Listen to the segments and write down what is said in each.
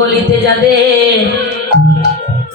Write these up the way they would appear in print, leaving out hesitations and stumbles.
গলিতে যাদের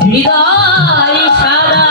হৃদয় সাদা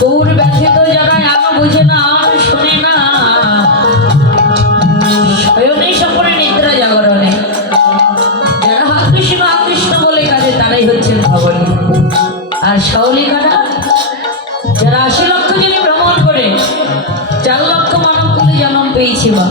গৌর ব্যথিত যারা আলো বুঝে না শোনে না শয়নে স্বপ্নে নিদ্রা জাগরণে যারা কৃষ্ণ বলে কাজে তারাই হচ্ছেন ভবনী। আর শাওলি কারা? যারা ৮০ লক্ষ জনে ভ্রমণ করে ৪ লক্ষ মানব কুলে জন্ম পেয়েছি বা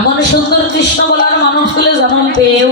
এমন সুন্দর কৃষ্ণ বলার মানব কুলে জন্ম পেয়েও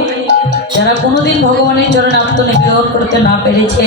যারা কোনোদিন ভগবানের চরণে আত্মনিবেদন করতে না পেরেছে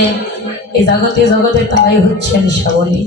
এই জগতে তারাই হচ্ছেন শাবলী।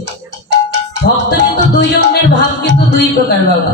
ভক্ত কিন্তু দুইজনের ভাব কিন্তু দুই প্রকার বাবা,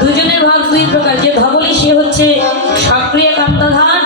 দুইজনের ভাব দুই প্রকার। যে ধবলী সে হচ্ছে সক্রিয় কান্তাধার,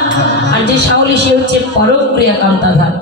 আর যে শাওলি সে হচ্ছে পরক্রিয়া কান্তাধার।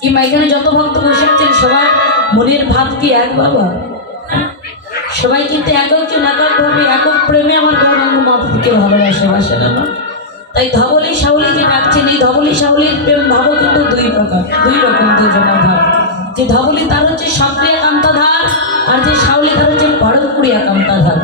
কিংবা এখানে যত ভক্ত বসে আছেন সবার মনের ভাব কি এক বাবা? সবাই কিন্তু একজন এককভাবে একক প্রেমে আমার গৌরাঙ্গ মহাপ্রভুকে ভালোবাসে, বাসে না? তাই ধবলী শাওলি যে ডাকছেন এই ধবলী শাওলির প্রেম ভাবও কিন্তু দুই প্রকার, দুই রকম দুজনের ভাব। যে ধবলী তার হচ্ছে সক্রিয় কান্তাধার, আর যে শাওলি তার হচ্ছে পরক্রিয়া কান্তাধার।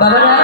বাবারা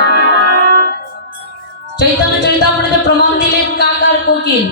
চৈতন্য চরিতামৃতে প্রমাণ দিলেন কাক আর কোকিল।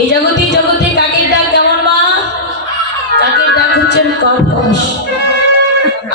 এই জগতে কাকের ডাক কেমন মা? কাকের ডাক হচ্ছেন কর্কশ,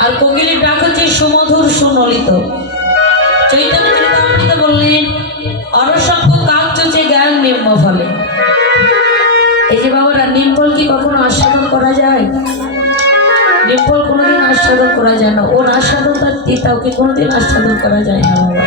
আর কোকিলের ডাক হচ্ছে সুমধুর সুনলিত। চৈতন্য চরিতামৃতে বললেন অরসঙ্গ কাক চোচে জ্ঞান নিম্ন ফলে। এই যে বাবারা নিম্ফল কি কখনো আস্বাদন করা যায়? নিম্ফল কোনোদিন আস্বাদন করা যায় না। ওর আস্বাদন তার তিতাও কি কোনোদিন আস্বাদন করা যায় না বাবা।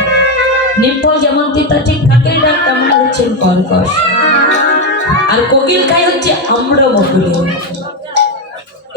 নিম্ফল যেমন তিতা ঠিক কাকের ডাক তেমন হচ্ছেন কর্কশ, আর কোকিল খাই হচ্ছে আমরা মধুরে।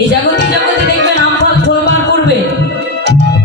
এই জগতে দেখবেন আমফল ফলবার পূর্বে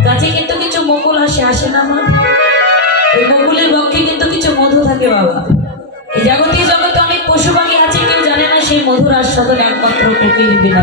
গাছে কিন্তু কিছু মুকুল আসে না মা? ওই মুকুলের বক্ষে কিন্তু কিছু মধু থাকে বাবা। এই জগতে অনেক পশু পাখি আছে, কেউ জানে না সেই মধুর আস্বাদন একমাত্র কোকিল বিনা।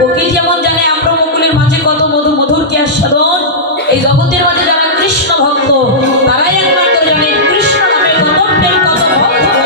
কোকিল যেমন জানে আমরা মুকুলের মাঝে কত মধু, মধুর কি আস্বাদন। এই জগতের মাঝে যারা কৃষ্ণ ভক্ত তারাই একমাত্র জানে কৃষ্ণ নামের কতব্যের কত ভক্ত।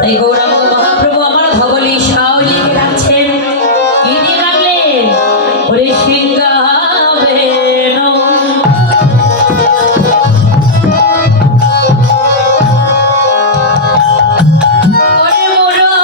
তাই গৌরাঙ্গ মহাপ্রভু আমার ধবলী শাওলিকে ডাকছেন। কি দিয়ে ডাকলেন? ওরে সিংহাবেন ওরে মুরলী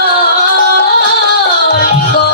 গো।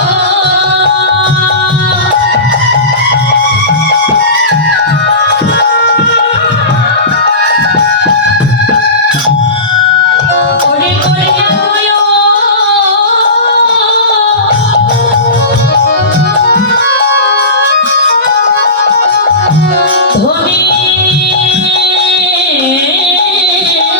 ওরে করে ধনী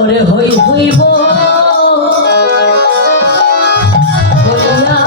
ওরে হইব বলিয়া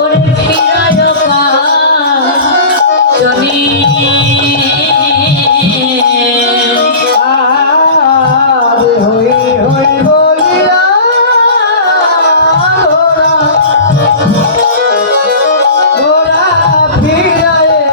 ওরে ফিরায়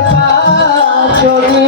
পাচনি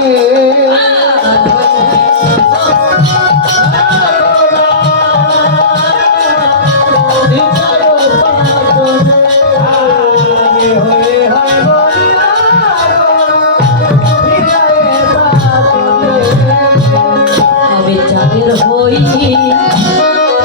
যাদের হই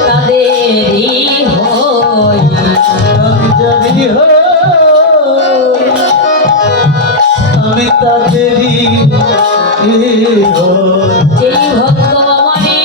তাদেরই হই, আমি তাদেরই যেই ভক্ত আমারই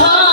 হয়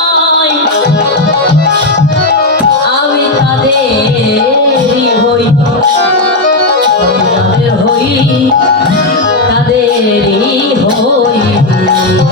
তাদেরই হই।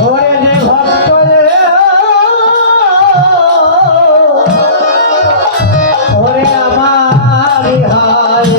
ওরে যে ভক্ত রে, ওরে আমার হায়,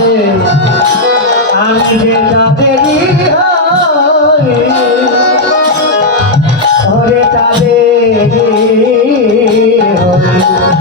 আমি যে তাদেরই হায়, ওরে তাদেরই হই।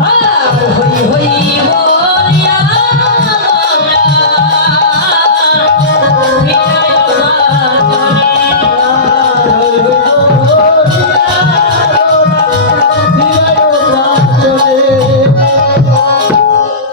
আর হই হই বলিয়া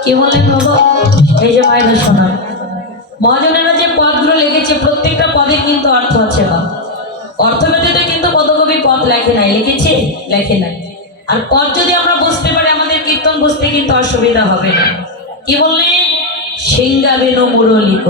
কি বললেন বাবা? এই যে মায়েরা শোনা, মহাজনেরা যে পদগুলো লিখেছে প্রত্যেকটা পদের কিন্তু অর্থ আছে না। অর্থ ব্যতীত কিন্তু পদকবি পদ লেখে নাই, লিখেছে লেখে নাই। আর পদ যদি আমরা বুঝতে পারি আমাদের কীর্তন বুঝতে কিন্তু অসুবিধা হবে না। কি বললেন? সিংহা বেনু মুরলিক,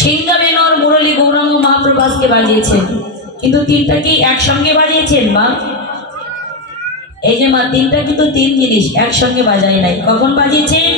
সিংহা বেনু আর মুরলী গৌরাঙ্গ মহাপ্রভু আজকে বাজিয়েছেন, কিন্তু তিনটা কি একসঙ্গে বাজিয়েছেন মা? এই যে মা, তিনটা কিন্তু তিন জিনিস একসঙ্গে বাজায় নাই। কখন বাজিয়েছেন?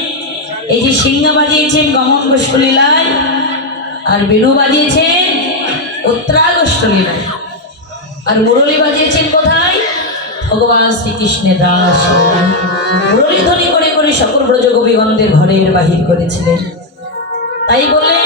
এই যে সিংহা বাজিয়েছেন গমন গোষ্ঠলীলায়, আর বেণু বাজিয়েছেন উত্তরা গোষ্ঠলীলায়, আর মুরলী বাজিয়েছেন কোথায়? ভগবান শ্রীকৃষ্ণের রাস মুরলী ধ্বনি করে করে সকল ব্রজ গোপীগণদের ঘরের বাহির করেছিলেন। তাই বলে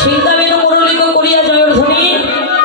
সিংহা বেণু মুরলীকে করিয়া জয়ের ধ্বনি,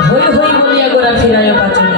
হই হই বলিয়া গোরা ফিরায় পাচনে।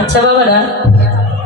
আচ্ছা বাবারা,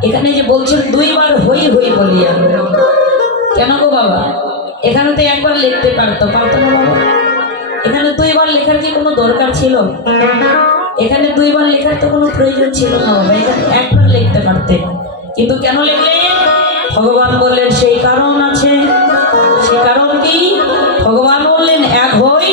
এখানে যে বলছেন দুইবার হই হই বলিয়া, কেন গো বাবা? এখানে তো একবার লিখতে পারতো না বাবা? এখানে দুইবার লেখার কি কোনো দরকার ছিল? এখানে দুইবার লেখার তো কোনো প্রয়োজন ছিল না বাবা, এখানে একবার লিখতে পারতেন। কিন্তু কেন লিখলেন? ভগবান বললেন সেই কারণ আছে। সেই কারণ কি? ভগবান বললেন এক হই,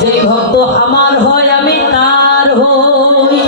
যেই ভক্ত আমার হয় আমি তার হই।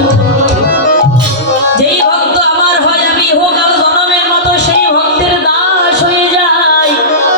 যেই ভক্ত আমার হয় আমি ইহকাল জনমের মতো সেই ভক্তের দাস হয়ে যায়।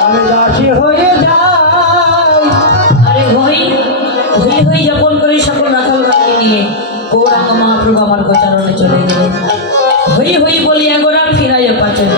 আমি দাসী হয়ে যাই। আরে হই হই হই যাপন করে সকল রাখাল রাখি নিয়ে গৌরাঙ্গ মহাপ্রভু আমার গোচারণে চলে গেলেন। হই হই বলিয়া গোরা ফিরাইয়া পাচন।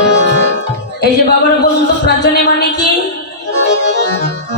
এই যে বাবারা বলুন তো, প্রাচনে মানে কি?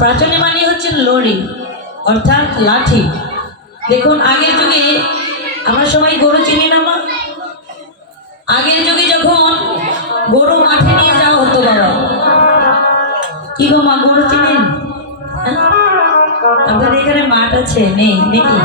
প্রাচনে মানে হচ্ছে লড়ি, অর্থাৎ লাঠি। দেখুন আগের যুগে, আমরা সবাই গরু চিনি না মা? আগের যুগে যখন গরু মাঠে নিয়ে যাওয়া হতো বাবা, কি গো মা, গরু চিনেন? হ্যাঁ? আপনাদের এখানে মাঠ আছে? নেই নাকি?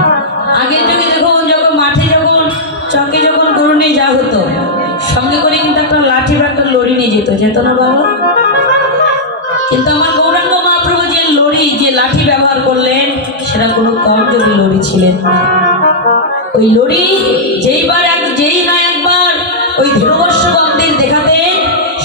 আগের যুগে যখন মাঠে চকে যখন গরু নিয়ে যাওয়া হতো, সঙ্গে করে কিন্তু একটা লাঠি বা একটা লড়ি নিয়ে যেত না বাবা? কিন্তু আমার গৌরাঙ্গ মহাপ্রভু যে লড়ি, যে লাঠি ব্যবহার করলেন, সেটা কোনো কম যদি লড়ি ছিলেন না। ওই লড়ি যেই না একবার ওই ধীরবর্ষগণদের দেখাতে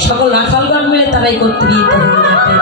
সকল রাখালগণ মিলে তারাই কর্তৃত হয়ে যেতেন।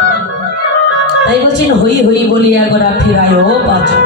তাই বলছেন হই হই বলিয়া গোরা ফিরায় ও পাচন।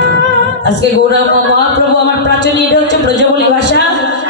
আজকে গৌরাঙ্গ মহাপ্রভু আমার প্রাচনী, এটা হচ্ছে ব্রজবলী ভাষা,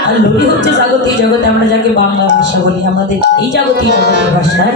আর লড়ি হচ্ছে জাগতিক জগতে আমরা যাকে বাংলা ভাষা বলি, আমাদের এই জাগতিক জগতের ভাষায়।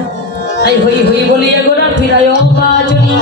তাই হই হই বলিয়া গোরা ফিরায় ও পাচনী।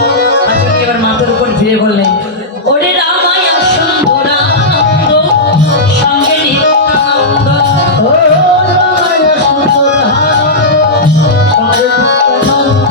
পাচনী এবার মাথার উপর ফিরে বললেন, ওরে রামায়া সুন্দরানন্দ সঙ্গে নিত্যানন্দ, ও রামায় সুন্দর আনন্দ,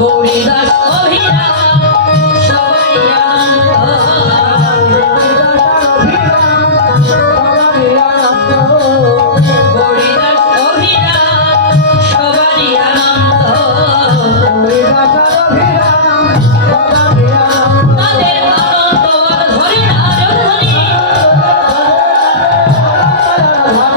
গৌরীদাস অভিরাম সবাই আনন্দ, গৌরীদাস অভিরাম সবাই আনন্দ, তাদের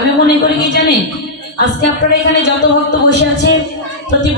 আমি মনে করি কি জানেন, আজকে আপনারা এখানে যত ভক্ত বসে আছে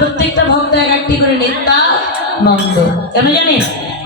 প্রত্যেকটা ভক্ত এক একটি করে নিত্যানন্দ। কেন জানেন,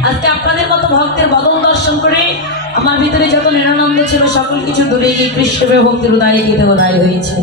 আজকে আপনাদের মতো ভক্তের বদন দর্শন করে আমার ভিতরে যত নিরানন্দ ছিল সকল কিছু দূরে গিয়ে কৃষ্ণের ভক্তির উদয় দিতে উদয় হয়েছে।